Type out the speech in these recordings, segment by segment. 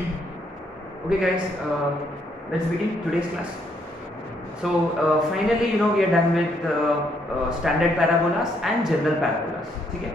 Okay guys, let's begin today's class. So finally we are done with standard parabolas and general parabolas. ठीक है,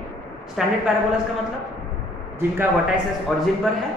standard parabolas का मतलब जिनका vertices origin पर है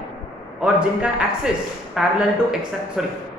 और जिनका एक्सिस पैरेलल टू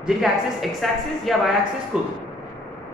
जिनका एक्सिस एक्स एक्सिस या वाई एक्सिस खुद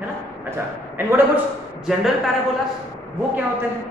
है ना. अच्छा, and what about general parabolas? वो क्या होते हैं?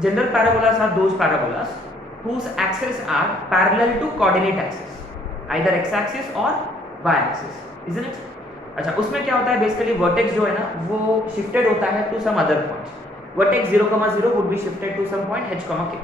General parabolas are those parabolas whose axes are parallel to coordinate axis, either x axis or y axis, isn't it? अच्छा, उसमें क्या होता है बेसिकली वर्टेक्स जो है ना वो शिफ्टेड होता है to some other point. Vertex 0,0 would be shifted to some point h, k,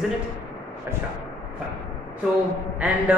isn't it? अच्छा, fine. So and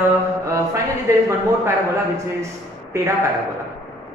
finally there is one more parabola which is टेढ़ा पैराबोला,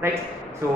right? So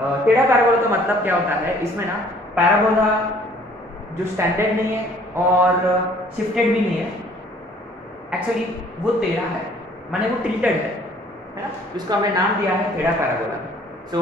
टेढ़ा parabola का मतलब क्या होता है? इसमें ना पैराबोला जो स्टैंडर्ड नहीं है और शिफ्टेड भी नहीं है, एक्चुअली वो टेढ़ा है, माने वो टिल्टेड है ना. उसको हमने नाम दिया है टेढ़ा पैराबोला. सो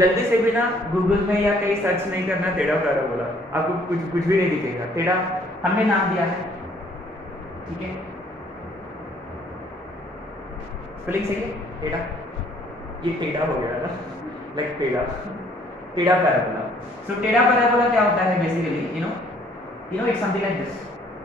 गलती से भी ना गूगल में या कहीं सर्च नहीं करना टेढ़ा पैराबोला, आपको कुछ भी नहीं दिखेगा. टेढ़ा हमने नाम दिया है, ठीक है. स्पेलिंग सही है टेढ़ा, ये टेढ़ा हो गया ना, लाइक टेढ़ा पैराबोला. सो टेढ़ा पैराबोला क्या होता है basically, you know it's something like this.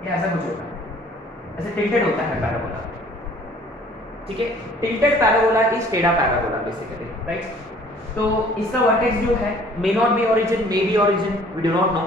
ये ऐसा कुछ होता है, ऐसे टिल्टेड होता है पैराबोला, ठीक है. टिल्टेड पैराबोला इज टेढ़ा पैराबोला बेसिकली, राइट. तो इसका वर्टेक्स जो है may not be origin, may be origin, we do not know,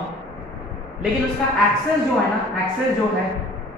लेकिन उसका एक्सेस जो है ना, एक्सेस जो है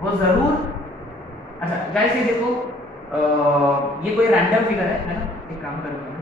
वो जरूर. अच्छा गाइस ये देखो, ये कोई रैंडम फिगर है ना. एक काम करूंगा मैं,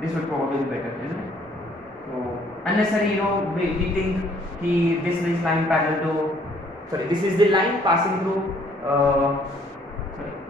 this would probably be better, isn't it? So unnecessary, we think कि this is line parallel to, this is the line passing through,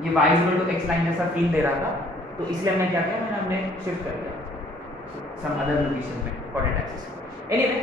ये y is equal to x line जैसा फील दे रहा था, तो इसलिए हमने क्या किया, हमने शिफ्ट कर दिया some other location में coordinate axis. Anyway,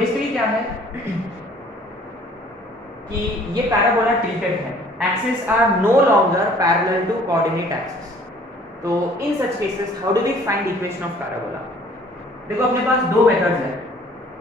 basically क्या है कि ये पैराबोला टिल्टेड है, axis are no longer parallel to coordinate axis. तो in such cases how do we find equation of parabola? देखो अपने पास दो मेथड्स हैं.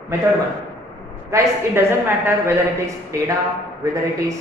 Method 1, guys it doesn't matter whether it is टेढ़ा, वेदर इट इज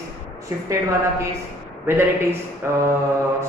शिफ्टेड वाला case, whether it is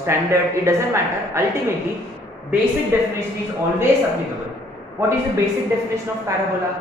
standard, it doesn't matter. Ultimately basic definition is always applicable. What is the basic definition of parabola?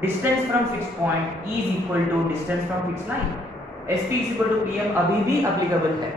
Distance from fixed point is equal to distance from fixed line. SP is equal to PM अभी भी applicable है.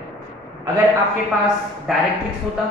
अगर आपके पास directrix होता,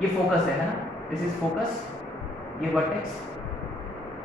ये focus है ना, this is focus, ये वर्टेक्स,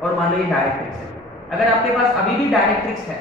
और मान लो ये डायरेक्ट्रिक्स है. अगर आपके पास अभी भी डायरेक्ट्रिक्स है,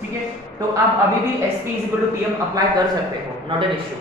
ठीक है, तो आप अभी भी SP is equal to PM apply कर सकते हो, नॉट एन इश्यू.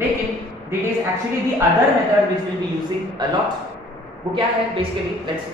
लेकिन this is actually the other method which will be using a lot. वो क्या है basically, let's see.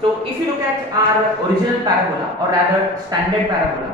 So if you look at our original parabola और rather standard parabola,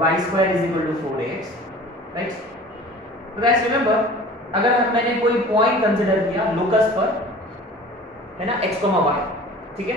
y square is equal to 4ax, right? तो guys remember, अगर मैंने कोई point consider किया locus पर, है ना, x, y, ठीक है.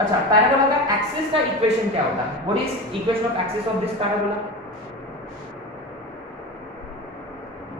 अच्छा, पैराबोला का एक्सिस का इक्वेशन क्या होता है? What is equation of axis of this parabola?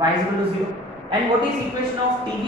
y is equal to 0. and what is equation of TV?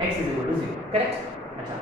x is equal to 0, correct. अच्छा,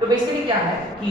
तो बेसिकली क्या है कि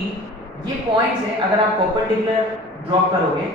ये पॉइंट्स है, अगर आप परपेंडिकुलर ड्रॉ करोगे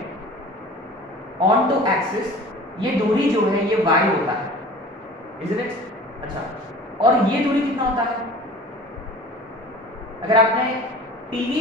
ऑन टू एक्सिस, ये दूरी जो है ये y होता है, इजंट इट? अच्छा, और ये दूरी कितना होता है? अगर आपने TV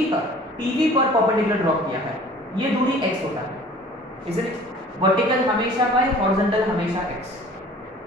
पर परपेंडिकुलर ड्रॉ किया है, ये दूरी x होता है, इजंट इट? वर्टिकल हमेशा y, हॉरिजॉन्टल हमेशा x.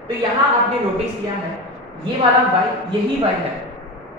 तो यहाँ आपने नोटिस किया है ये वाला y यही y है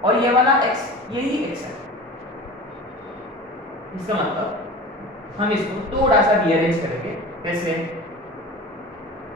और ये वाला x यही x है. इसका मतलब हम इसको थोड़ा सा रीअरेंज करेंगे. कैसे?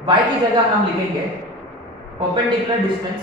y की जगह हम लिखेंगे perpendicular distance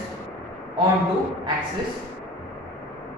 on to axis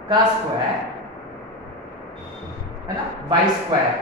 का स्क्वायर, है ना, y square,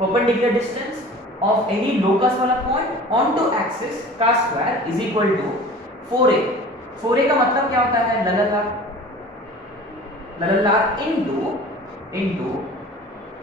perpendicular distance of any locus वाला पॉइंट ऑन टू एक्सिस का square is equal to 4a. 4a का मतलब क्या होता है? लललार इनटू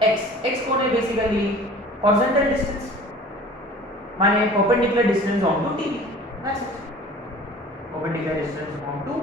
x कौन है बेसिकली? हॉरिजॉन्टल डिस्टेंस, माने perpendicular distance on to TV. That's it, perpendicular distance on to TV. 4a, 4a का मतलब क्या होता है? लललार इनटू x, x कौन है बेसिकली? हॉरिजॉन्टल डिस्टेंस, माने perpendicular distance on to TV. That's it, perpendicular distance on to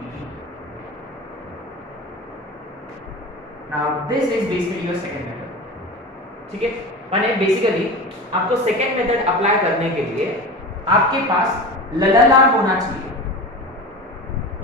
TV. 4a now this is basically your second method, ठीक है। माने बेसिकली आपको सेकंड मेथड अप्लाई करने के लिए आपके पास ललालार होना चाहिए,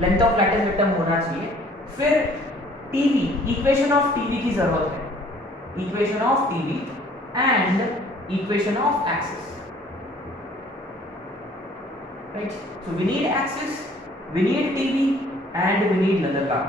लेंथ ऑफ लैटिस रेक्टम होना चाहिए, फिर टीवी, इक्वेशन ऑफ टीवी की जरूरत है, equation of TV and equation of axis, right. So we need axis, we need TV and we need lalalar.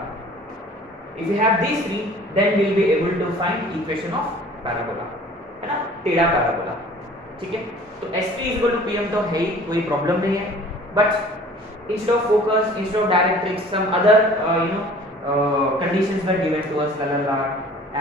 If we have these three, then we'll be able to find equation of parabola, है ना, टेढ़ा parabola, ठीक है। तो SP is equal to PM तो है ही, कोई problem नहीं है, but instead of focus, instead of directrix, some other conditions were given to us, lalalar,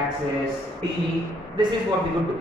axis, TV. This is what we could do,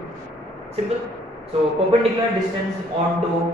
simple. So perpendicular distance onto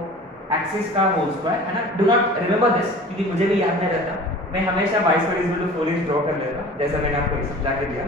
axis का whole square, है ना। Do not remember this, क्योंकि मुझे भी याद नहीं रहता, मैं हमेशा y square is equal to 4x draw कर लेता, जैसा मैंने आपको समझा के दिया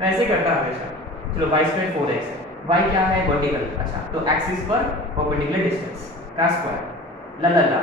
मैं ऐसे करता हमेशा। चलो y स्क्वायर 4x है, y क्या है, वर्टिकल, अच्छा तो एक्सिस पर परपेंडिकुलर डिस्टेंस का स्क्वायर, ला ला ला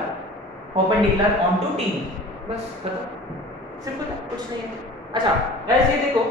परपेंडिकुलर ऑन टू टी, बस खत्म, सिंपल है, कुछ नहीं है। अच्छा ऐसे देखो,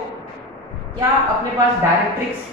क्या अपने पास डायरेक्ट्रिक्स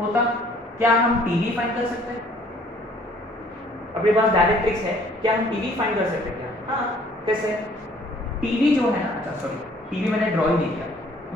होता, क्या हम टीवी फाइंड कर सकते हैं? अपने पास डायरेक्ट्रिक्स है, क्या हम टीवी फाइंड कर सकते हैं? हाँ, कैसे? टीवी जो है ना, अच्छा सॉरी, टीवी मैंने ड्रॉ ही नहीं किया,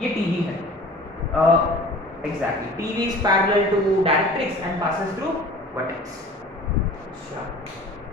ये टीवी है, exactly TV is parallel to directrix and passes through vertex. अच्छा,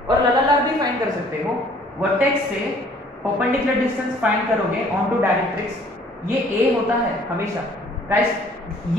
और ललालार भी फाइंड कर सकते हो, वर्टेक्स से परपेंडिकुलर डिस्टेंस फाइंड करोगे ऑन टू डायरेक्ट्रिक्स, ये ए होता है हमेशा गाइस,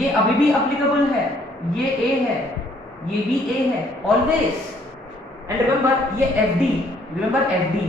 ये अभी भी एप्लीकेबल है, ये ए है, ये भी ए है ऑलवेज। एंड रिमेंबर ये FD, रिमेंबर FD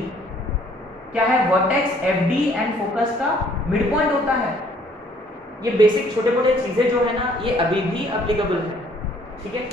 क्या है, वर्टेक्स FD एंड फोकस का मिड पॉइंट होता है। ये बेसिक छोटे मोटे चीजें जो है ना, ये अभी भी एप्लीकेबल है, ठीक है।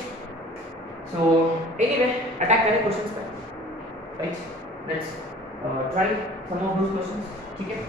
सो एनीवे अटैक करें क्वेश्चंस पे, right, let's try some of those questions, ठीक है।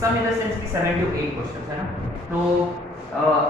सम इन द सेंस की 7 to 8 क्वेश्चंस है ना, तो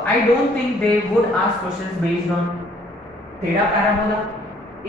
I don't think they would ask questions based on टेढ़ा पैराबोला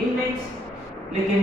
इन मिनट्स, लेकिन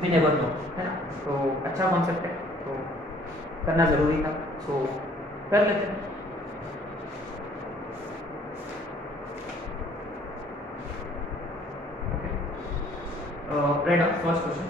वी नेवर नो, है ना, तो अच्छा कॉन्सेप्ट है, तो करना जरूरी था, सो कर लेते हैं। Right, first question,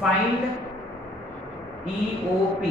find EOP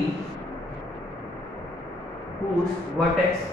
whose vertex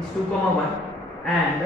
is 2,1 and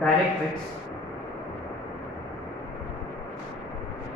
directrix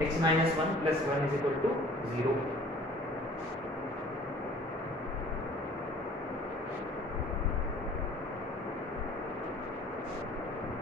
x minus 1 plus 1 is equal to 0.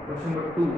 Question number 2,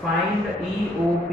find EOP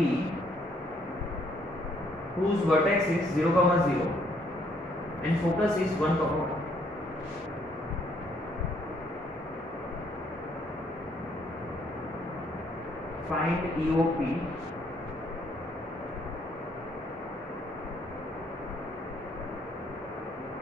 whose vertex is 0, 0 and focus is 1, 1. Find EOP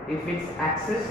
if its axis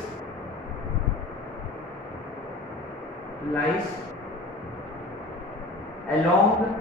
lies along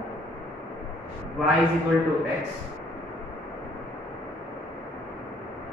y is equal to x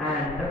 and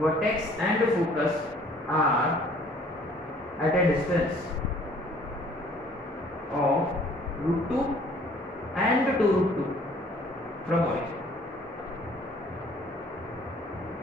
vertex and focus are at a distance of √2 and 2√2 from origin.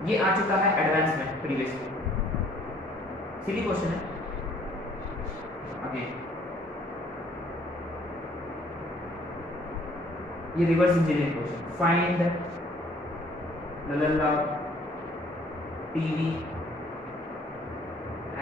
ये आ चुका है advance में previously, सीधी question है। Again ये reverse engineering question, find LLR TV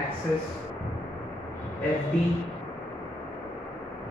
axis FD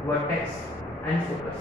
vertex and focus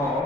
of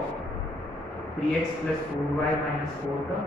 3x plus 4y minus 4 का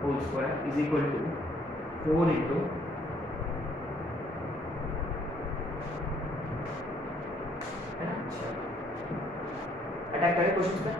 whole square is equal to 4 into attack करें question पे।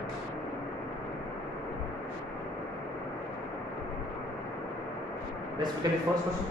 Let's look at the first question.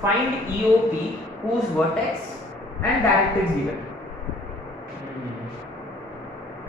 Find EOP whose vertex and directrix given.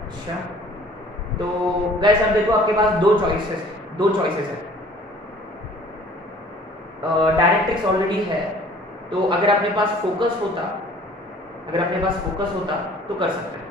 अच्छा, तो guys अब देखो आपके पास दो choices है। डायरेक्ट्रिक्स ऑलरेडी है, तो अगर अपने पास फोकस होता तो कर सकते हैं,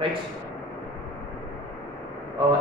right.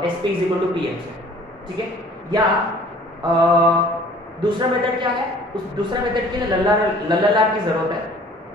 SP is equal to PM से, ठीक है। या दूसरा मेथड क्या है, उस दूसरा मेथड के लिए लल्लालार की जरूरत है,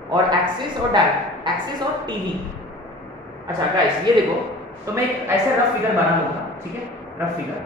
और एक्सिस और टीवी। अच्छा गाइस ये देखो, तो मैं एक ऐसे रफ फिगर बना लूंगा, ठीक है। रफ फिगर,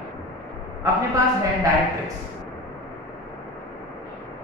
अपने पास है डायरेक्ट्रिक्स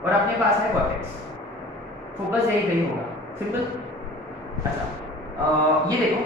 और अपने पास है वर्टेक्स, फोकस यही होगा, सिंपल। अच्छा ये देखो,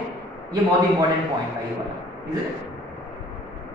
ये बहुत इंपॉर्टेंट पॉइंट है ये वाला, इज इट।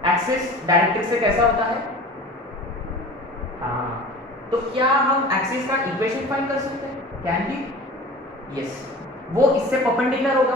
एक्सिस डायरेक्ट्रिक्स से कैसा होता है, हाँ, तो क्या हम एक्सिस का इक्वेशन फाइंड कर सकते हैं, कैन बी, यस। वो इससे परपेंडिकुलर होगा,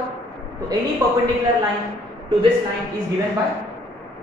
तो any perpendicular line to this line is given by,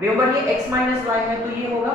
remember ये x माइनस वाई है, तो ये होगा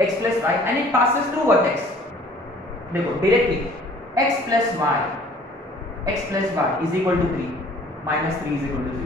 x plus y and it passes through vertex. देखो directly x plus y is equal to 3 minus 3 is equal to 0।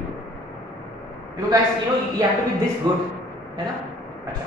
देखो guys you have to be this good, है ना। अच्छा,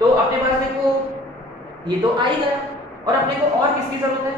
तो अपने पास देखो ये तो आ ही गया, और अपने को और किसकी जरूरत है,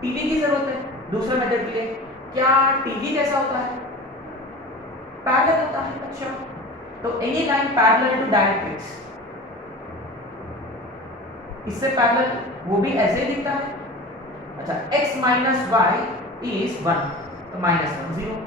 टीवी की जरूरत है दूसरे मेथड के लिए। क्या टीवी कैसा होता है, पैरेलल होता है। अच्छा, तो any line parallel to directrix, इससे पैरेलल वो भी ऐसे ही दिखता है। अच्छा, x माइनस वाई इज 1, तो माइनस 1 0,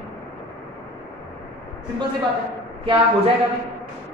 सिंपल सी बात है। क्या हो जाएगा अभी,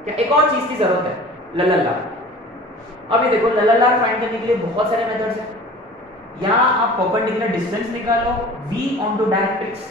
क्या एक और चीज की जरूरत है, लल्लालार। अब ये देखो लल्लालार फाइंड करने के लिए बहुत सारे मेथड्स हैं। या आप परपेंडिकुलर डिस्टेंस निकालो v ऑन टू डायरेक्ट्रिक्स,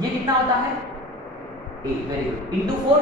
ये कितना होता है a, वेरी गुड, इंटू 4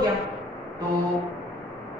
किया तो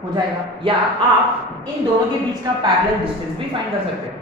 हो जाएगा। या आप इन दोनों के बीच का पैरेलल डिस्टेंस भी फाइंड कर सकते हैं,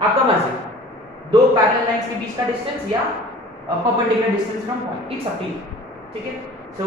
आपका मर्जी, दो पैरेलल लाइंस के बीच का डिस्टेंस या perpendicular distance from point, it's up to you, ठीक है। So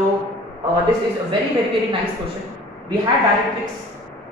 this is a very nice question. We had directrix,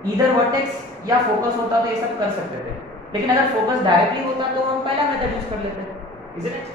either vertex या फोकस होता तो ये सब कर सकते थे, लेकिन अगर फोकस डायरेक्टली होता तो हम पहला मेथड यूज कर लेते, इजंट इट।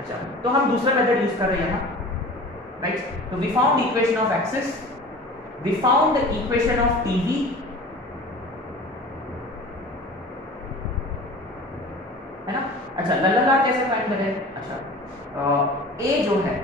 अच्छा, तो हम दूसरा मेथड यूज कर रहे हैं यहाँ, राइट। तो we found equation of axis, we found the equation of TV, है ना। अच्छा, लल्लालार कैसे फाइंड करें। अच्छा, ए जो है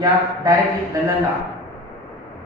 या directly LLR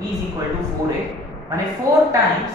is equal to 4a, माने 4 times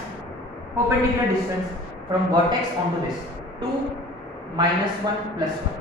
perpendicular distance from vertex on to this 2 minus 1 plus 1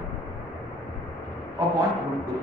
upon root 2,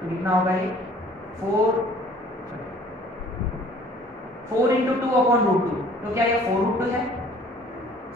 तो कितना होगा ये 4 इंटू 2 अपॉन रूट 2, तो क्या ये 4 रूट 2 है,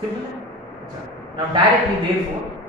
सिंपल है। अच्छा, now directly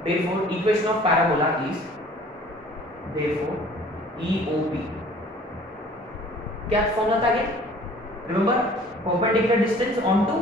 therefore equation of parabola is therefore EOP, क्या फॉर्मूला था ये, remember perpendicular distance onto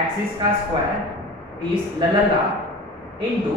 axis का square is LLR into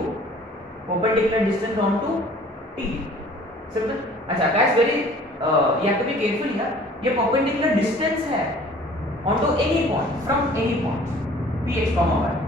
perpendicular distance onto TV, simple. अच्छा guys, very you have to be careful here, ये perpendicular distance है onto any point from any point px, y,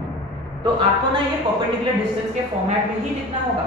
तो आपको ना ये perpendicular distance के format में ही लिखना होगा।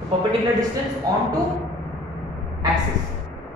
तो परपेंडिकुलर डिस्टेंस ऑनटू एक्सिस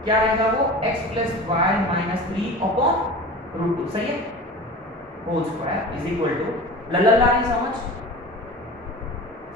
क्या रहेगा, वो x plus y minus 3 upon root 2, सही है, whole square is equal to LLR ही समझ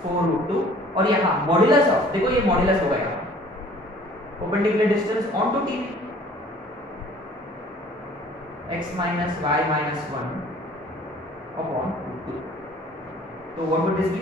4 रूट 2, और यहाँ मॉड्यूलस ऑफ, देखो ये मॉड्यूलस होगा यहाँ perpendicular distance on to TV, x minus y minus 1 upon root 2, तो what would this be,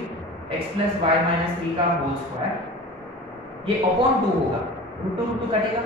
x plus y minus 3 का होल स्क्वायर, ये अपॉन 2 होगा, रूट 2 कटेगा,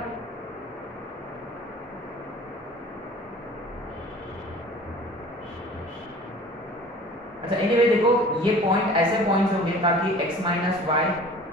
अच्छा एनीवे देखो ये पॉइंट ऐसे पॉइंट्स होंगे ताकि x minus y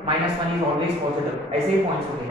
minus 1 is always positive, ऐसे ही पॉइंट्स होंगे।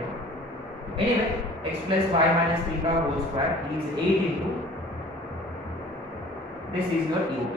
Anyway x plus y minus 3 का whole square is 8 into this is your EOP।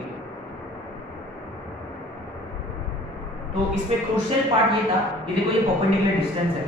तो इसमें क्रूशियल पार्ट ये था, ये देखो ये परपेंडिकुलर डिस्टेंस है,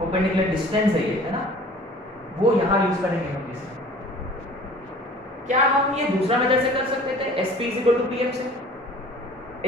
परपेंडिकुलर डिस्टेंस है ये, है ना, वो यहाँ यूज करेंगे हम इसे। क्या हम ये दूसरा मेथड से कर सकते थे, SP इक्वल टू PM से?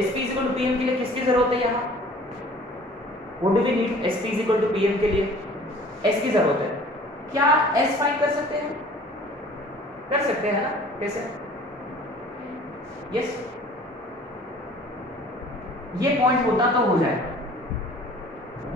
SP इक्वल टू PM के लिए किसकी जरूरत है यहाँ? What do we need SP equal to PM के लिए? S की जरूरत है। क्या S फाइंड कर सकते हैं? कर सकते हैं ना, कैसे? यस, ये पॉइंट होता तो हो जाएगा,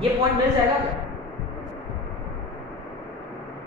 ये पॉइंट मिल जाएगा क्या?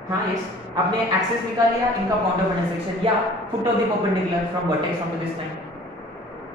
हाँ यस, आपने एक्सिस निकाल लिया, इनका पॉइंट ऑफ इंटरसेक्शन या foot of the perpendicular from vertex on to this line,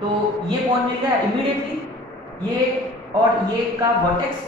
तो ये पॉइंट मिल गया इमीडिएटली, ये और ये का वर्टेक्स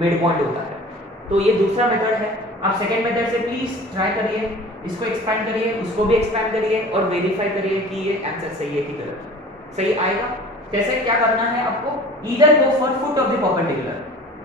मिड पॉइंट होता है। तो ये दूसरा मेथड है। आप सेकंड मेथड से प्लीज ट्राई करिए, इसको एक्सपैंड करिए, उसको भी एक्सपैंड करिए और वेरीफाई करिए कि ये आंसर सही है कि गलत। सही आएगा? कैसे, क्या करना है आपको? Either go for foot of the perpendicular,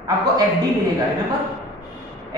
आपको FD मिलेगा, remember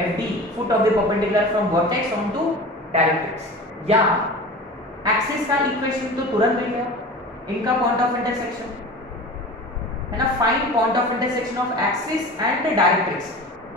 FD, foot of the perpendicular from vertex on to directrix, या एक्सिस का इक्वेशन तो तुरंत मिल गया, इनका पॉइंट ऑफ इंटरसेक्शन है ना, find point of intersection of axis and directrix,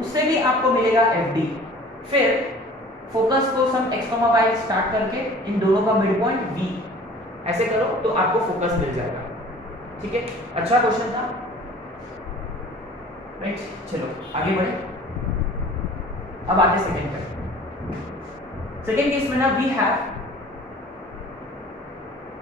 उससे भी आपको मिलेगा FD। फिर फोकस को सम x, y स्टार्ट करके इन दोनों का मिड पॉइंट V, ऐसे करो तो आपको फोकस मिल जाएगा। ठीक है, अच्छा क्वेश्चन था, राइट। चलो आगे बढ़े, अब आते सेकंड पे। सेकंड केस में ना we have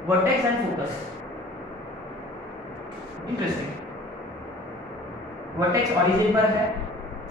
vertex and focus. Interesting, vertex origin पर है,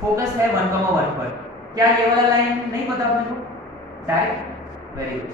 फोकस है 1,1 पर। क्या ये वाला लाइन नहीं पता अपने को? Direct, very good.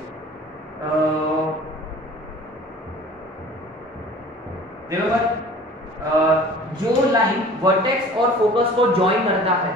जो लाइन वर्टेक्स और फोकस को जॉइन करता है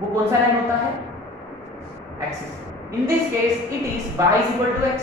वो कौन सा लाइन होता है? Axis. In this case it is y is equal to x,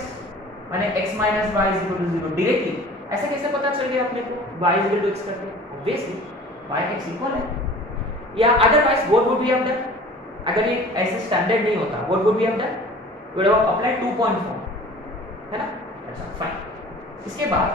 माने x minus y is equal to 0 directly. ऐसे कैसे पता चल गया अपने को y is equal to x करके? ऑब्वियसली y x इक्वल है। या otherwise what would we have done? अगर ये ऐसे स्टैंडर्ड नहीं होता, what would we have done? We would have applied 2 point form, है ना। अच्छा फाइन। इसके बाद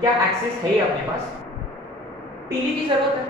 क्या एक्सिस है अपने पास? टीवी की जरूरत है?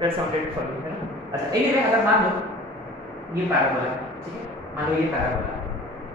दैट्स साउंडेड फनी, है ना। अच्छा एनीवे, अगर मान लो ये पैराबोला है, ठीक है, मान लो ये पैराबोला है,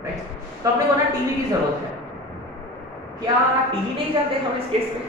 राइट, तो अपने को ना टीवी की जरूरत है। क्या टीवी नहीं जानते हम इस केस में?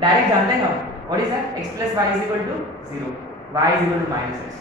डायरेक्ट जानते हैं हम। What is that? x plus y is equal to 0, y is equal to minus x।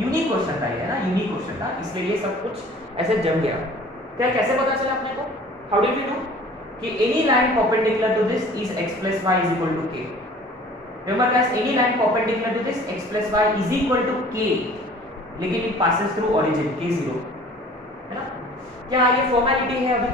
Unique question था ये, है ना, यूनिक क्वेश्चन था, इसलिए ये सब कुछ ऐसे जम गया। क्या कैसे पता चला अपने को? हाउ डिड वी नो कि any line perpendicular to this is x plus y is equal to k? Remember guys, any line perpendicular to this x plus y is equal to k, लेकिन it passes through origin k0, है ना। क्या ये formality है? अभी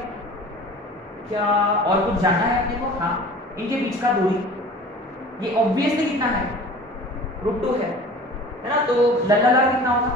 क्या और कुछ जानना है अपने को? हाँ, इनके बीच का दूरी ये ऑब्वियसली कितना है? √2 है ना, तो लल्ला कितना होगा?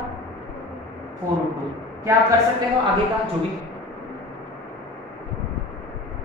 4√2। क्या आप कर सकते हो आगे का जो भी,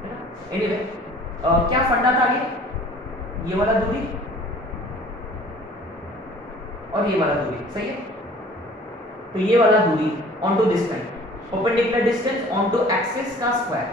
है ना। एनीवे, क्या फंडा था आगे? ये वाला दूरी और ये वाला दूरी, सही है। तो ये वाला दूरी on to this line, perpendicular distance on to axis का square,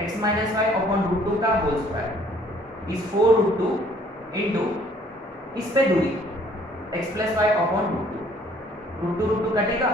x minus y upon √2 का होल स्क्वायर इज 4√2 इनटू इस पे दूरी x प्लस वाई अपॉन √2 कटेगा,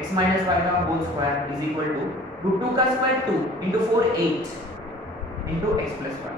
x माइनस वाई का whole square is equal to √2 का square 2 into 4 8 into x plus y.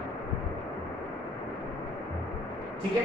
ठीक है,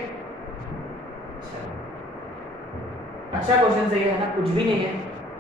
अच्छा क्वेश्चन सही है ना, कुछ भी नहीं है।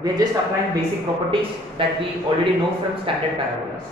We are just applying basic properties that we already know from standard parabolas.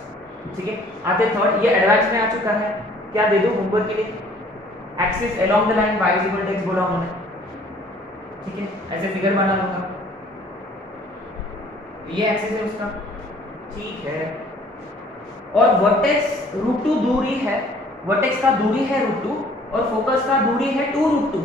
ठीक है, आते थर्ड, ये एडवांस में आ चुका है। क्या दे दूं होमवर्क के लिए? Axis along the line y is equal to x बोला उन्होंने, ठीक है, ऐसे फिगर बना लूंगा, ये एक्सिस है उसका, ठीक है। और वर्टेक्स √2 दूरी है, वर्टेक्स का दूरी है √2 और फोकस का दूरी है 2√2।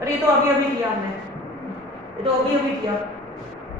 अरे ये तो अभी अभी किया हमने, ये तो अभी अभी किया।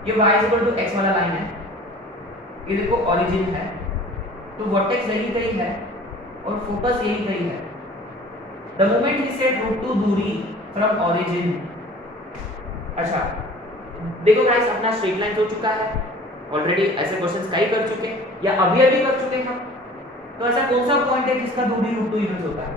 ये y is equal to x वाला लाइन है, ये देखो ओरिजिन है, तो वर्टेक्स यही कहीं है और फोकस यही कहीं है। The moment he said √2 दूरी from origin, अच्छा देखो गाइस, अपना स्ट्रेट लाइन हो चुका है ऑलरेडी, ऐसे क्वेश्चंस कई कर चुके या अभी अभी कर चुके हम। तो ऐसा कौन सा पॉइंट है जिसका दूरी √2 यूनिट होता है?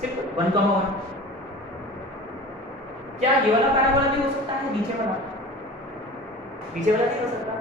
सिंपल 1, 1। क्या ये वाला पैराबोला भी हो सकता है? नीचे वाला नहीं हो सकता?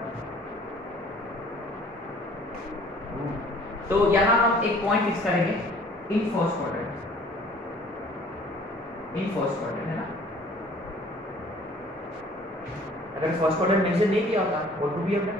तो यहाँ हम एक पॉइंट फिक्स करेंगे इन फर्स्ट क्वाड्रेंट है ना। अगर फर्स्ट क्वाड्रेंट मेंशन नहीं किया होता what would be have done?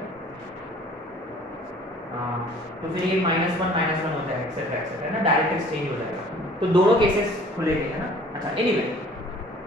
तो फिर ये -1 -1 होता है एक्सेट्रा है ना, डायरेक्ट एक्सचेंज हो जाएगा, तो दोनों केसेस खुलेंगे है ना। अच्छा एनीवे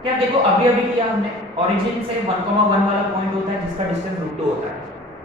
क्या देखो अभी किया हमने, ओरिजिन से 1, 1 वाला पॉइंट होता है जिसका डिस्टेंस √2 होता है।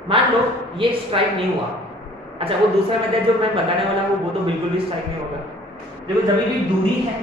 मान लो ये स्ट्राइक नहीं हुआ, अच्छा वो दूसरा मेथड जो मैं बताने वाला हूँ वो तो बिल्कुल भी स्ट्राइक नहीं होगा। देखो जब भी दूरी है,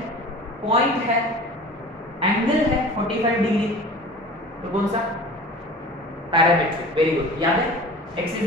पॉइंट है, एंगल है 45 डिग्री, तो कौन सा? पैरामेट्रिक। वेरी गुड, याद है x =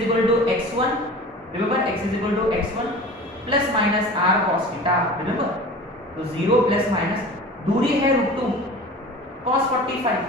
x1, remember x = x1 ± r cos θ, remember. तो 0 ± दूरी है √2 cos 45।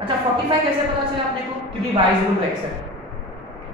अच्छा 45 कैसे पता चला अपने को? क्योंकि y = x है,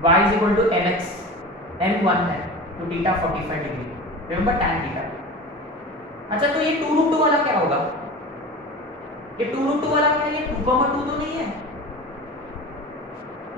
y = mx, m1 है तो θ 45 डिग्री, रिमेंबर tan θ। अच्छा तो ये 2√2 वाला क्या होगा? ये 2√2 वाला क्या है? ये 2, 2 तो नहीं है,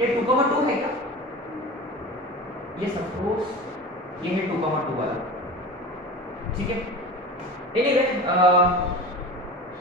ये 2, 2 है क्या? ये सपोज ये है 2, 2 वाला, ठीक है। एनीवे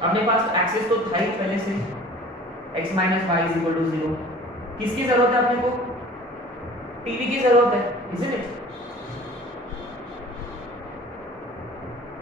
अपने पास एक्सिस तो था ही पहले से, x - y = 0। किसकी जरूरत है अपने को? टीवी की जरूरत है, इजंट इट?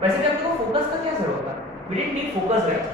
वैसे भी अपने को फोकस का क्या जरूरत है? We didn't need focus, right?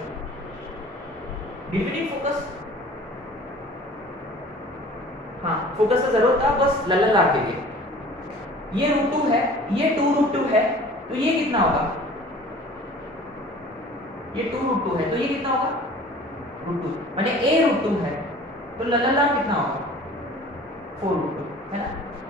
Did we need focus? हाँ फोकस का जरूरत था बस लल्लार के लिए। ये √2 है, ये 2√2 है, तो ये कितना होगा? ये 2√2 है तो ये कितना होगा? √2, माने a √2 है तो लल्लार कितना होगा? 4√2 है ना।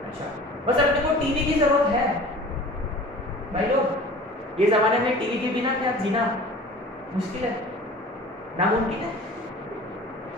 अच्छा बस अपने को टीवी की जरूरत है भाई लोग, ये जमाने में टीवी के बिना क्या जीना मुश्किल है, नामुमकिन है।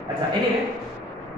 अच्छा एनीवे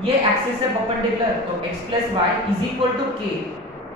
ये एक्सिस से परपेंडिकुलर, तो x + y = k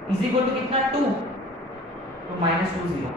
= कितना? 2, तो -2 0।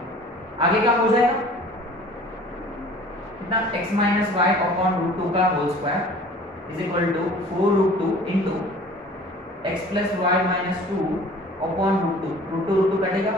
आगे क्या हो जाएगा? कितना? x - y /√2 का whole square = 4√2 into x + y - 2 √2 कटेगा।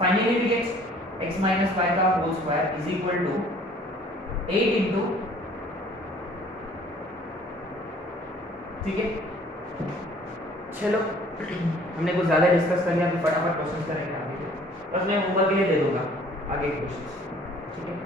Finally we get x - y का होल स्क्वायर = 8 into, ठीक है। चलो हमने कुछ ज्यादा डिस्कस कर लिया, अभी फटाफट क्वेश्चंस करेंगे आगे के, बस मैं होमवर्क के लिए दे दूंगा आगे क्वेश्चंस, ठीक है।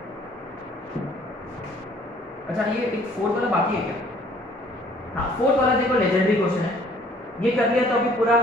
अच्छा ये एक फोर्थ वाला बाकी है क्या? हाँ फोर्थ वाला देखो लेजेंडरी क्वेश्चन है, ये कर लिया तो अभी पूरा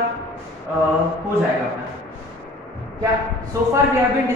हो जाएगा अपना। क्या? so far we have been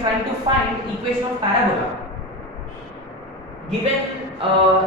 trying to find equation of parabola given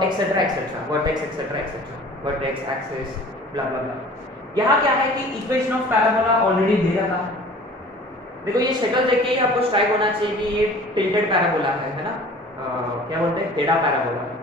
etc vertex axis blah blah blah। यहाँ क्या है कि इक्वेशन ऑफ पैराबोला ऑलरेडी दे रखा है। देखो ये शक्ल देख के ही आपको स्ट्राइक होना चाहिए कि ये टिल्टेड पैराबोला है ना, क्या बोलते हैं, टेढ़ा पैराबोला है।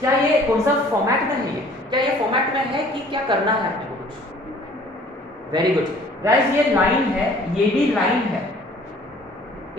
क्या ये कौन सा फॉर्मेट में है? ये क्या ये फॉर्मेट में है कि क्या करना है आपको कुछ? वेरी गुड गाइस, ये लाइन है, ये भी लाइन है,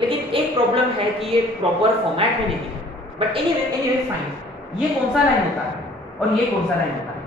लेकिन एक प्रॉब्लम है कि ये प्रॉपर फॉर्मेट में नहीं है। बट एनीवे फाइन, ये कौन सा लाइन होता है और ये कौन सा लाइन होता है?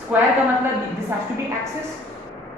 स्क्वायर का मतलब this has to be axis.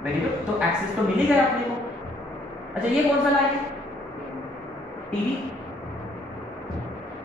Very good, तो एक्सिस तो मिल ही गया अपने को। अच्छा ये कौन सा लाइन है? TV,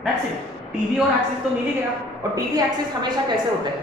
that's it. टीवी और एक्सिस तो मिल ही गया, और टीवी एक्सिस हमेशा कैसे होता है?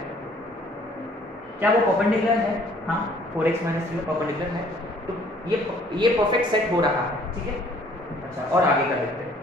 क्या वो परपेंडिकुलर है? हाँ 4x - 3 परपेंडिकुलर है, तो ये परफेक्ट सेट हो रहा है, ठीक है। अच्छा और आगे का देखते हैं।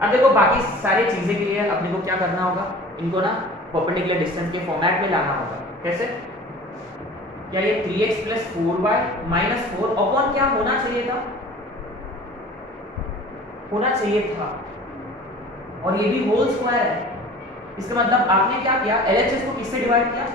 अब देखो बाकी सारी चीजें के लिए अपने को क्या करना होगा, इनको ना परपेंडिकुलर डिस्टेंस के फॉर्मेट में लाना होगा। कैसे? क्या ये 3x + 4y - 4 अपॉन क्या होना चाहिए था? और ये भी होल स्क्वायर है, इसका मतलब आपने क्या किया, LHS को किससे डिवाइड किया?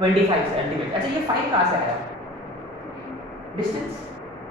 25 से अल्टीमेट। अच्छा ये 5 कहां से आया? डिस्टेंस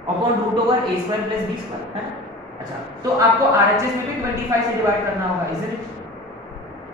अपॉन √a² + b² है ना। अच्छा तो आपको RHS में भी 25 से डिवाइड करना होगा, इजंट इट?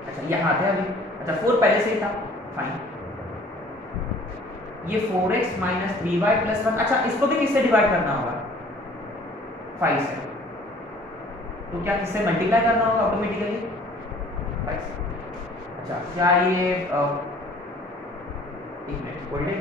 अच्छा यहाँ थे अभी, अच्छा 4 पहले से ही था, फाइन। ये 4x माइनस 3y प्लस 1, अच्छा इसको भी किससे डिवाइड करना होगा, 5 से, तो क्या किससे मल्टीप्लाई करना होगा ऑटोमेटिकली 5 से। अच्छा क्या ये एक मिनट होल्ड इट,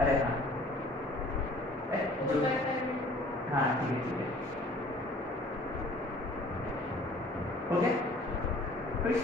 अरे हाँ हाँ ठीक है ओके खुश,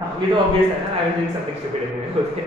हाँ ये तो ऑब्वियस है ना, I will doing something stupid anyway. Okay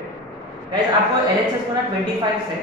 guys आपको एलएचएस को ना 25 से,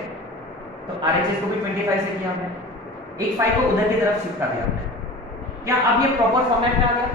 तो आरएचएस को भी 25 से किया हमने, एक 5 को उधर की तरफ शिफ्ट कर दिया हमने। क्या अब ये प्रॉपर फॉर्मेट में आ गया,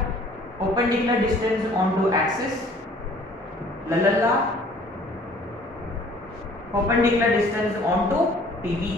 perpendicular distance on to axis LLR, perpendicular distance on to TV,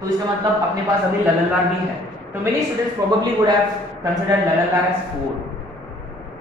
तो इसका मतलब अपने पास अभी लललार भी है, तो many students probably would have considered LLR as 4,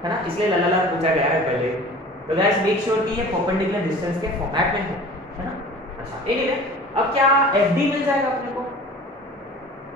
है ना, इसलिए लललार पूछा गया है पहले। तो गाइस मेक श्योर कि ये परपेंडिकुलर डिस्टेंस के फॉर्मेट में है ना। अच्छा एनीवे अब क्या एफडी मिल जाएगा अपने को,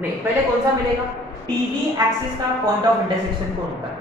नहीं पहले कौन सा मिलेगा, टीवी एक्सिस का पॉइंट ऑफ इंटरसेक्शन कौन होता है,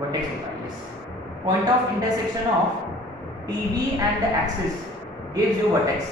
वर्टेक्स होता है, yes point of intersection of TV and axis gives you vertex,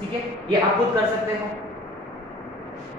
ठीक है ये आप खुद कर सकते हो।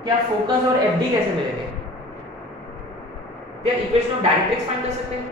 क्या फोकस और एफडी कैसे मिलेंगे, क्या इक्वेशन ऑफ डायरेक्ट्रिक्स फाइंड कर सकते हैं,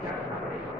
क्या करना पड़ेगा,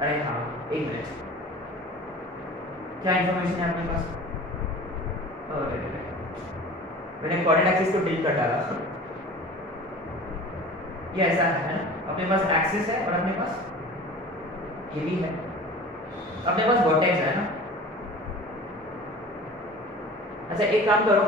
अरे हाँ एक मिनट, क्या इंफॉर्मेशन है अपने पास, अरे मैंने कोऑर्डिनेट एक्सिस को डिलीट कर डाला, ये ऐसा है ना, अपने पास एक्सिस है और अपने पास ये भी है, अपने पास वर्टेक्स है ना। अच्छा एक काम करो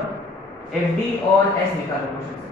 एफ डी और एस निकालो क्वेश्चन से,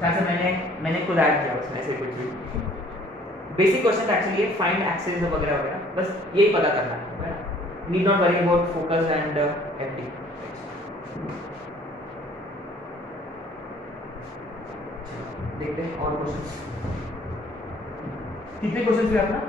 शायद से मैंने खुद ऐड किया उसमें ऐसे कुछ भी, बेसिक क्वेश्चन एक्चुअली है, फाइंड एक्सिस वगैरह वगैरह, बस यही पता करना है, need not worry about focus and F D. देखते हैं और क्वेश्चंस, कितने क्वेश्चंस हुए अपना,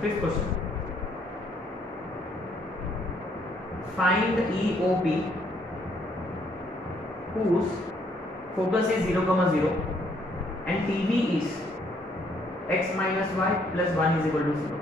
fifth question, find EOP whose focus is 0,0 and TV is x minus y plus 1 is equal to 0.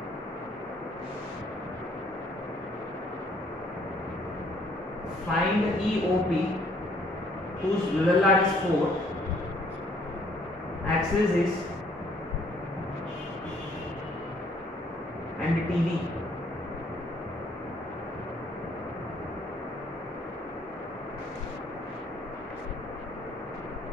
Find EOP whose LLR is 4, axis is and TV.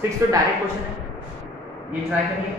Six तो direct question है, ये try करिए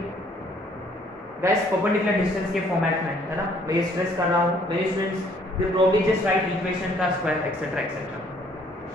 guys, perpendicular distance के format में है ना, मैं ये स्ट्रेस कर रहा हूँ, मेरे students they probably just right equation का स्क्वायर एक्सेट्रा एक्सेट्रा,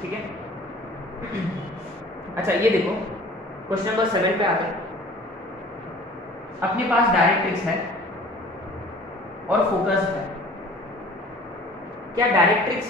ठीक है। अच्छा ये देखो क्वेश्चन नंबर 7 पे आते हैं, अपने पास डायरेक्ट्रिक्स है और फोकस है, क्या डायरेक्ट्रिक्स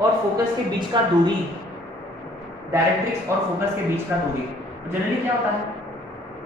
और फोकस के बीच का दूरी, डायरेक्ट्रिक्स और फोकस के बीच का दूरी जनरली क्या होता है,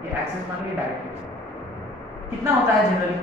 ये एक्सिस मान लीजिए डायरेक्ट्रिक्स कितना होता है जनरली,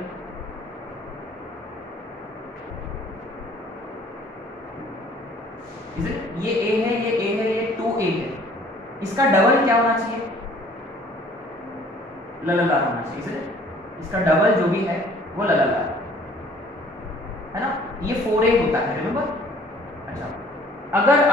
ये a है, ये a है, ये 2a है, इसका डबल क्या होना चाहिए, लललार होना चाहिए, इसलिए इसका डबल जो भी है वो लललार है ना, ये 4a होता है रिमेंबर। अच्छा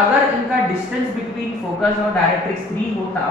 अगर इनका डिस्टेंस बिटवीन फोकस और डायरेक्ट्रिक्स 3 होता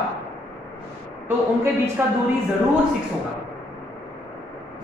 तो उनके बीच का दूरी जरूर 6 होगा,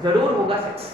जरूर होगा 6,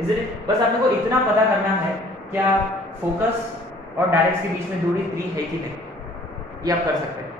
इसीलिए बस आपने को इतना पता करना है क्या फोकस और डायरेक्ट के बीच में दूरी 3 है कि नहीं, ये आप कर सकते हैं,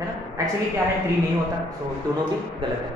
है ना। एक्चुअली क्या है, 3 नहीं होता, सो दोनों भी गलत है,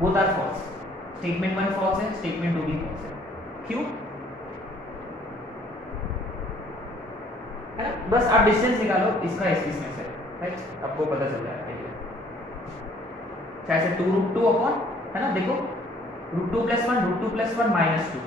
both are false. Statement 1 false है, स्टेटमेंट 2 भी फॉल्स है, क्यों, है ना। बस आप डिस्टेंस निकालो इसका इसमें से, राइट, आपको पता चल जाएगा आइडिया। कैसे 2√2 अपॉन, है ना, देखो √2 + 1 √2 + 1 -2,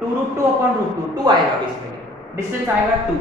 2√2 अपॉन √2, 2 आएगा बेसिकली, डिस्टेंस आएगा 2,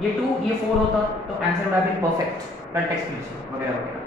ये 2 ये 4 होता तो answer would have been perfect, correct explanation वगैरह वगैरह।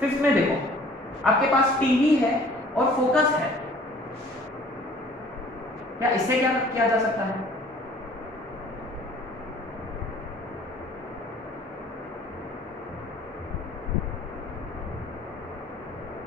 फिफ्थ में देखो आपके पास टीवी है और फोकस है, क्या इससे क्या किया जा सकता है,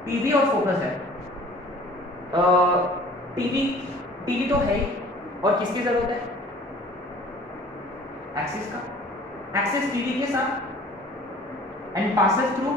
टीवी और फोकस है, टीवी तो है ही, और किसकी जरूरत है, एक्सिस का, एक्सिस टीवी के साथ एंड पासेस थ्रू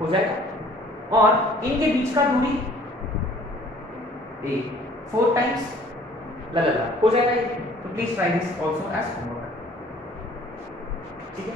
हो जाएगा, और इनके बीच का दूरी 4 टाइम्स ला हो जाएगा ये, तो please try this also as homework, ठीक है।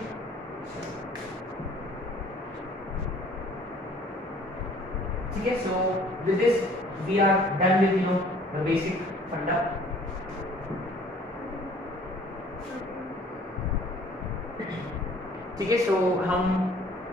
ठीक है, so with this we are done with the basic funda. ठीक है, सो हम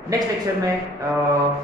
नेक्स्ट लेक्चर में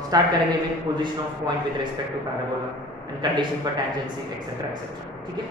स्टार्ट करेंगे with position of point with respect to parabola and condition for tangency etcetera etcetera, ठीक है।